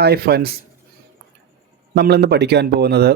Hi friends, നമ്മളിന്ന് പഠിക്കാൻ പോകുന്നത്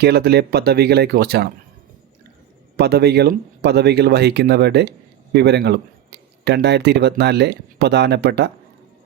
കേരളത്തിലെ പദവികളെക്കുറിച്ചാണ്. പദവികളും പദവികൾ വഹിക്കുന്നവരുടെ വിവരങ്ങളും 2024 പ്രധാനപ്പെട്ട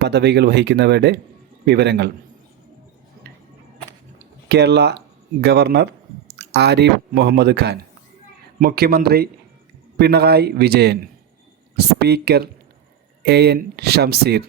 പദവികൾ വഹിക്കുന്നവരുടെ വിവരങ്ങൾ. കേരള ഗവർണർ ആരിഫ് മുഹമ്മദ് ഖാൻ, മുഖ്യമന്ത്രി Pinarayi Vijayan, speaker AN Shamseer,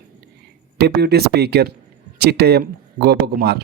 deputy speaker Chittayam Gopakumar,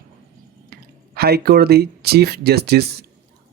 ഹൈക്കോടതി ചീഫ് ജസ്റ്റിസ്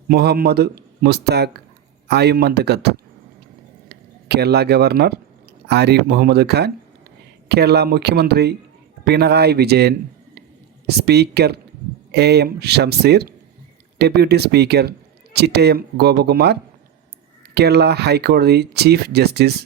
മുഹമ്മദ് മുസ്താഖ് ആയുമന്തകത്ത്. കേരള ഗവർണർ ആരിഫ് മുഹമ്മദ് ഖാൻ, കേരള മുഖ്യമന്ത്രി Pinarayi Vijayan, speaker AM Shamseer, deputy speaker Chittayam Gopakumar, Kerala ഹൈക്കോടതി ചീഫ് ജസ്റ്റിസ്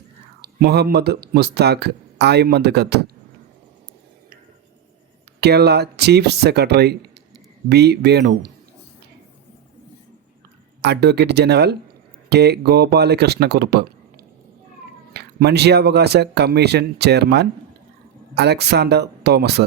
മുഹമ്മദ് മുസ്താഖ് ആയുമന്തകത്ത്. Kerala chief secretary V. Venu, advocate general K. Gopalakrishnakurup, മനുഷ്യാവകാശ കമ്മീഷൻ ചെയർമാൻ അലക്സാണ്ടർ തോമസ്,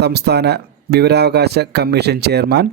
സംസ്ഥാന വിവരാവകാശ കമ്മീഷൻ ചെയർമാൻ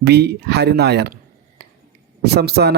V. ഹരിനായർ, സംസ്ഥാന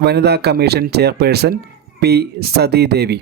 വനിതാ commission chairperson P. Sathidevi,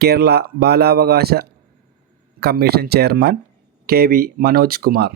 Kerala ബാലാവകാശ commission chairman KV Manoj Kumar.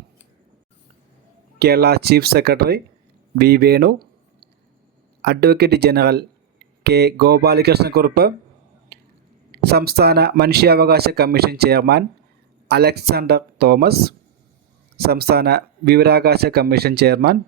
Kerala chief secretary V. Venu, advocate general K. Gopalakrishnakurup, സംസ്ഥാന മനുഷ്യാവകാശ കമ്മീഷൻ ചെയർമാൻ അലക്സാണ്ടർ തോമസ്, സംസ്ഥാന വിവരാവകാശ കമ്മീഷൻ ചെയർമാൻ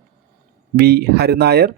V. ഹരിനായർ,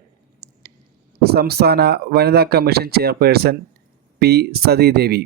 സംസ്ഥാന വനിതാ കമ്മീഷൻ ചെയർപേഴ്സൺ P. സതീദേവി,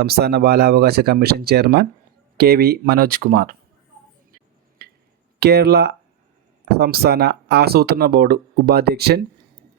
സംസ്ഥാന ബാലാവകാശ commission chairman KV Manoj Kumar. Kerala സംസ്ഥാന ആസൂത്രണ ബോർഡ് ഉപാധ്യക്ഷൻ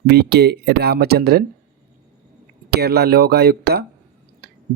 VK രാമചന്ദ്രൻ, കേരള ലോകായുക്ത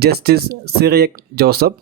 ജസ്റ്റിസ് സിറിയക് ജോസഫ്,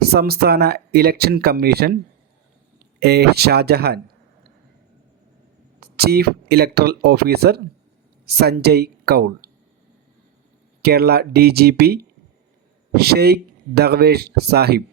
സംസ്ഥാന election commission A. Shajahan, chief electoral officer Sanjay Kaul, Kerala DGP Sheikh Darvesh Saheb.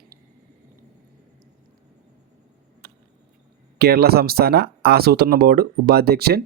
Kerala സംസ്ഥാന ആസൂത്രണ ബോർഡ് ഉപാധ്യക്ഷൻ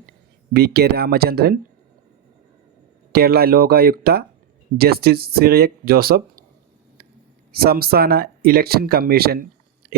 VK രാമചന്ദ്രൻ, കേരള ലോകായുക്ത ജസ്റ്റിസ് സിറിയക് ജോസഫ്, സംസ്ഥാന election commission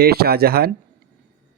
A. Shajahan,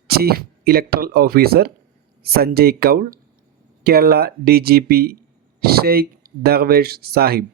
chief electoral officer Sanjay Kaul, Kerala DGP Sheikh Darvesh Saheb.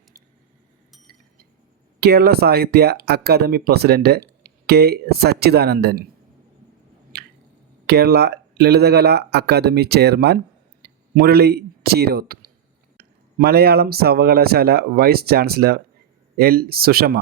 Kerala Sahitya Akademi president K. Satchidanandan, Kerala Lalithakala Akademi chairman Murali Cheeroth, Malayalam സർവകലാശാല vice chancellor L. Sushama,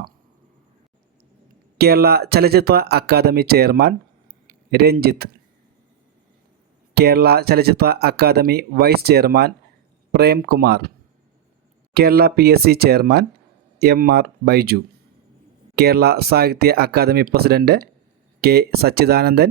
Kerala Chalachitra Academy chairman Ranjith, Kerala Chalachitra Academy vice chairman Premkumar, Kerala PSC chairman MR Baiju, Kerala Sahitya Akademi president K. Satchidanandan,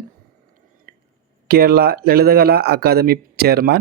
Kerala Lalithakala Akademi chairman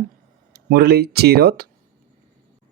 Murali Cheeroth,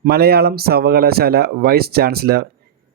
Malayalam സർവകലാശാല vice chancellor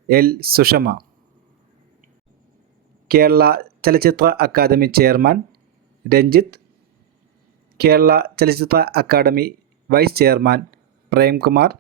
L. Sushama, Kerala Chalachitra Academy chairman Ranjith, Kerala Chalachitra Academy vice chairman Premkumar,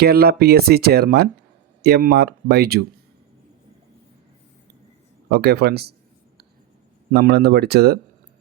Kerala PSC chairman MR Baiju. Okay friends, നമ്മളിന്ന് പഠിച്ചത്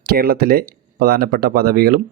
കേരളത്തിലെ പ്രധാനപ്പെട്ട പദവികളും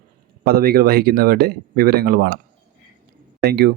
പദവികൾ വഹിക്കുന്നവരുടെ വിവരങ്ങളുമാണ്. Thank you.